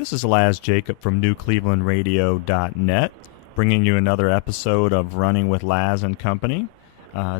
This is Laz Jacob from NewClevelandRadio.net, bringing you another episode of Running with Laz and Company.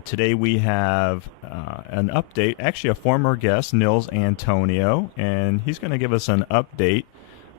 Today we have an update, actually a former guest, Nils Antonio, and he's going to give us an update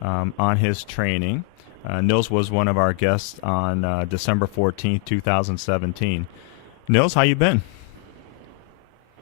on his training. Nils was one of our guests on December 14th, 2017. Nils, how you been?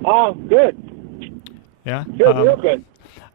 Oh, good. Yeah? Real good.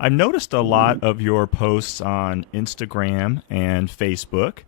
I've noticed a lot of your posts on Instagram and Facebook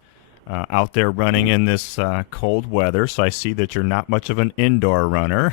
out there running in this cold weather, so I see that you're not much of an indoor runner.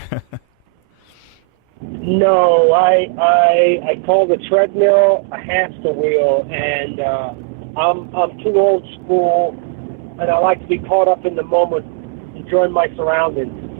No, I call the treadmill a hamster wheel, and I'm too old school, and I like to be caught up in the moment, enjoying my surroundings.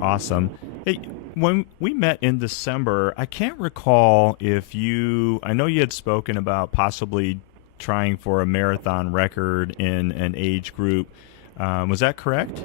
Awesome. Hey, when we met in December, I can't recall if I know you had spoken about possibly trying for a marathon record in an age group. Was that correct?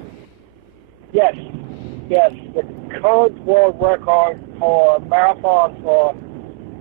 Yes. The current world record for marathon for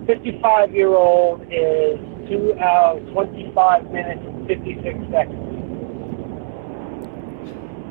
55-year-old is 2 hours, 25 minutes, and 56 seconds.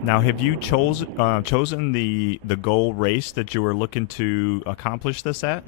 Now, have you chosen the goal race that you were looking to accomplish this at?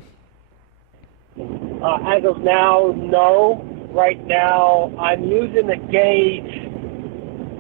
As of now, no. Right now, I'm using the gauge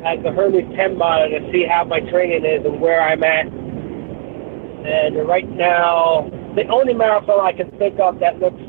as the Hermes 10 mile to see how my training is and where I'm at. And right now, the only marathon I can think of that looks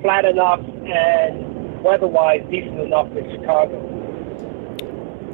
flat enough and weather-wise decent enough is Chicago.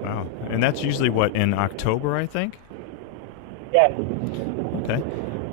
Wow. And that's usually in October, I think? Yes. Okay.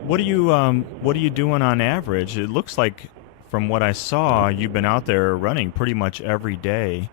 What are you doing on average? It looks like from what I saw, you've been out there running pretty much every day.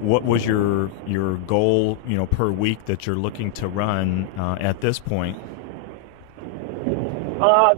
What was your goal, per week that you're looking to run at this point?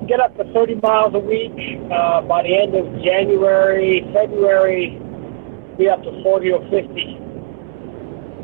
Get up to 30 miles a week. By the end of January, February, be up to 40 or 50.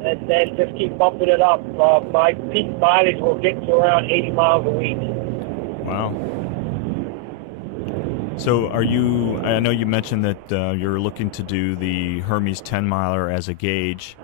And then just keep bumping it up. My peak mileage will get to around 80 miles a week. Wow. So I know you mentioned that you're looking to do the Hermes 10 miler as a gauge,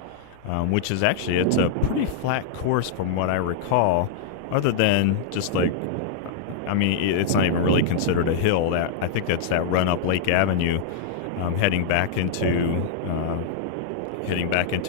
which is it's a pretty flat course from what I recall, other than just it's not even really considered a hill. I think that's that run up Lake Avenue, heading back into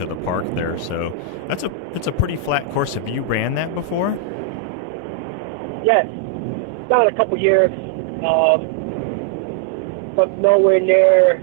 the park there. So it's a pretty flat course. Have you ran that before? Yes, done it a couple years, but nowhere near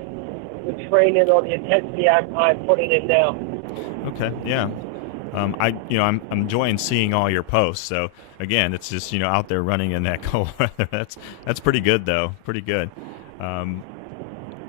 the training or the intensity I'm putting in now. Okay, yeah. I'm enjoying seeing all your posts. So again, it's just out there running in that cold weather. That's pretty good though. Pretty good.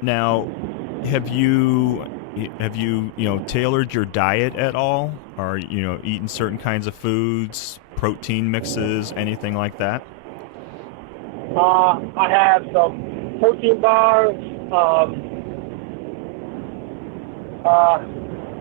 Now, have you tailored your diet at all? Are eating certain kinds of foods, protein mixes, anything like that? I have some protein bars,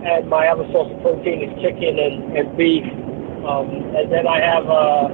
and my other source of protein is chicken and beef. And then I have a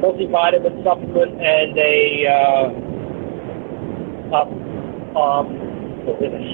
multivitamin supplement and a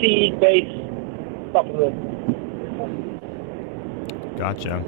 seed-based supplement. Gotcha.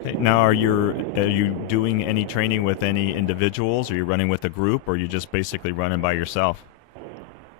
Okay, now, are you doing any training with any individuals? Are you running with a group, or are you just basically running by yourself?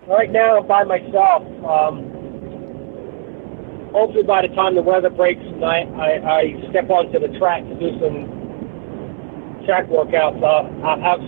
Right now, I'm by myself. Hopefully, by the time the weather breaks and I step onto the track to do some track workouts, I'll have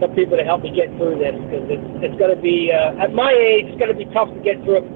some people to help me get through this, because it's going to be, at my age, it's going to be tough to get through it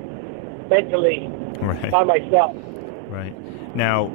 mentally by myself. Right. Now,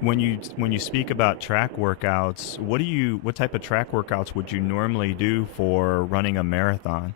when you speak about track workouts, what type of track workouts would you normally do for running a marathon?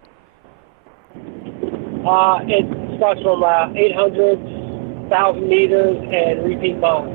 It starts from 800, 1,000 meters, and repeat miles.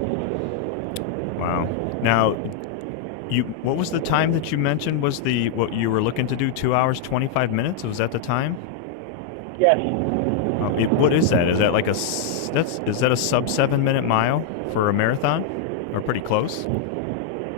Wow. Now, what was the time that you mentioned was what you were looking to do? 2 hours, 25 minutes? Was that the time? Yes. What is that? Is that is that a sub 7 minute mile for a marathon, or pretty close?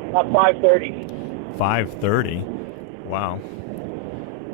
About 5:30. 5:30. Wow.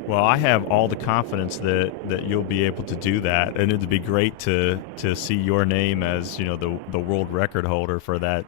Well, I have all the confidence that you'll be able to do that, and it'd be great to see your name as the world record holder for that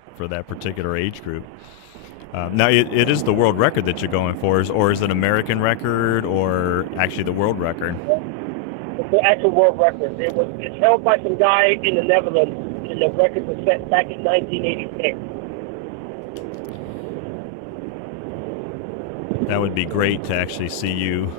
particular age group. Now, it is the world record that you're going for, or is it American record, or actually the world record? It's the actual world record. It's held by some guy in the Netherlands, and the record was set back in 1986. That would be great to actually see you,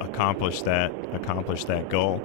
accomplish that goal.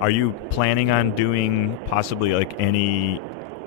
Are you planning on doing possibly like any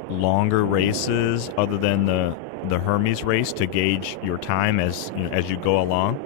longer races other than the Hermes race to gauge your time as you go along?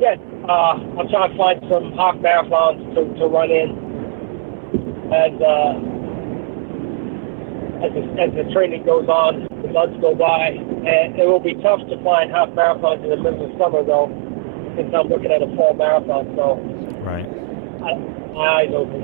Yeah, I'm trying to find some half marathons to run in as the training goes on, the months go by, and it will be tough to find half marathons in the middle of summer though, since I'm looking at a fall marathon. So, right, my eyes open.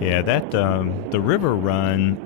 Yeah, that the river run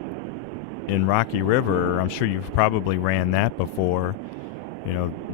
in Rocky River, I'm sure you've probably ran that before.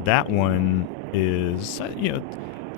That one is,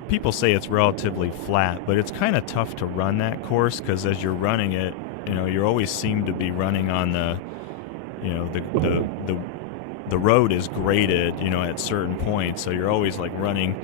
people say it's relatively flat, but it's kind of tough to run that course because as you're running it, you always seem to be running on the road is graded, at certain points, so you're always like running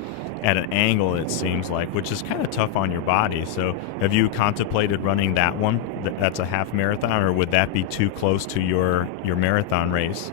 at an angle, it seems like, which is kind of tough on your body. So have you contemplated running that one? That's a half marathon, or would that be too close to your marathon race?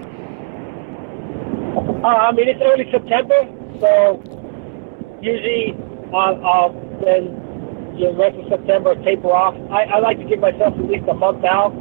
It's early September, so usually I'll then the rest of September taper off. I like to give myself at least a month out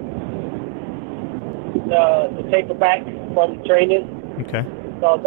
to taper back from training. Okay. So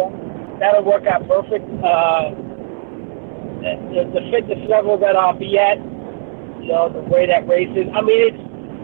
that'll work out perfect. The fitness level that I'll be at, the way that race is.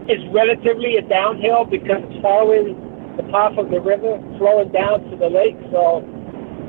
It's relatively a downhill because it's following the path of the river, flowing down to the lake. So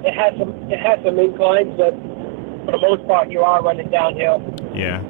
it has some inclines, but for the most part, you are running downhill. Yeah.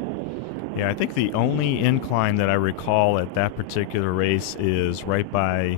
Yeah, I think the only incline that I recall at that particular race is right by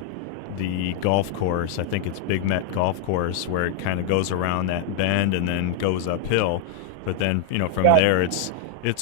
the golf course. I think it's Big Met Golf Course, where it kind of goes around that bend and then goes uphill. But then, from there, it's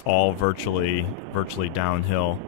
all virtually downhill.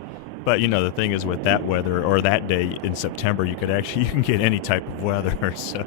But the thing is, with that weather, or that day in September, you can get any type of weather. So,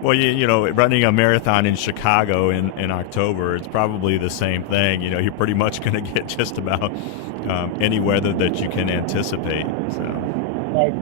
well, running a marathon in Chicago in October, it's probably the same thing. You're pretty much going to get just about any weather that you can anticipate. So, right.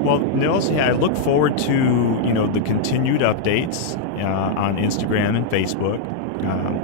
Well, Nils, I look forward to the continued updates on Instagram and Facebook,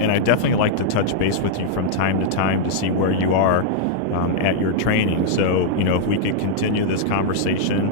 and I definitely like to touch base with you from time to time to see where you are at your training. So, if we could continue this conversation,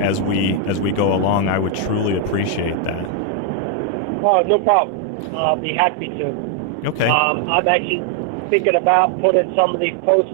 as we go along, I would truly appreciate that. Oh, no problem. I'll be happy to. Okay. I'm actually thinking about putting some of these posts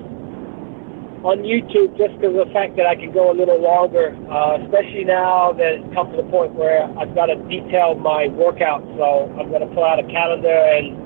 on YouTube just because of the fact that I can go a little longer, especially now that it's come to the point where I've got to detail my workout. So I'm going to pull out a calendar and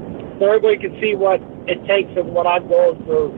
so everybody can see what it takes and what I'm going through.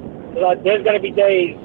There's going to be days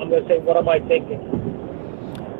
I'm going to say, what am I thinking?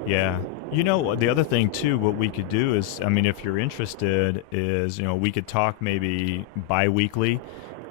Yeah. The other thing, too, what we could do is, if you're interested, is, we could talk maybe bi-weekly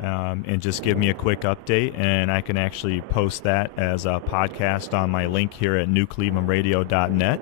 and just give me a quick update, and I can actually post that as a podcast on my link here at newclevelandradio.net.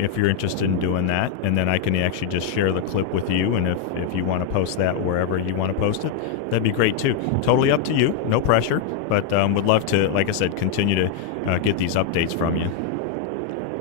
If you're interested in doing that, and then I can actually just share the clip with you, and if you want to post that wherever you want to post it, that'd be great too. Totally up to you, no pressure, but would love to, like I said, continue to get these updates from you.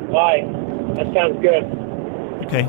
All right, that sounds good. Okay,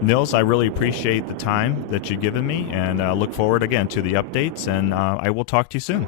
Nils, I really appreciate the time that you've given me, and look forward again to the updates, and I will talk to you soon.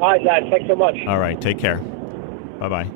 All right, guys, thanks so much. All right, take care. Bye-bye.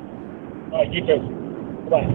All right, you too. Bye.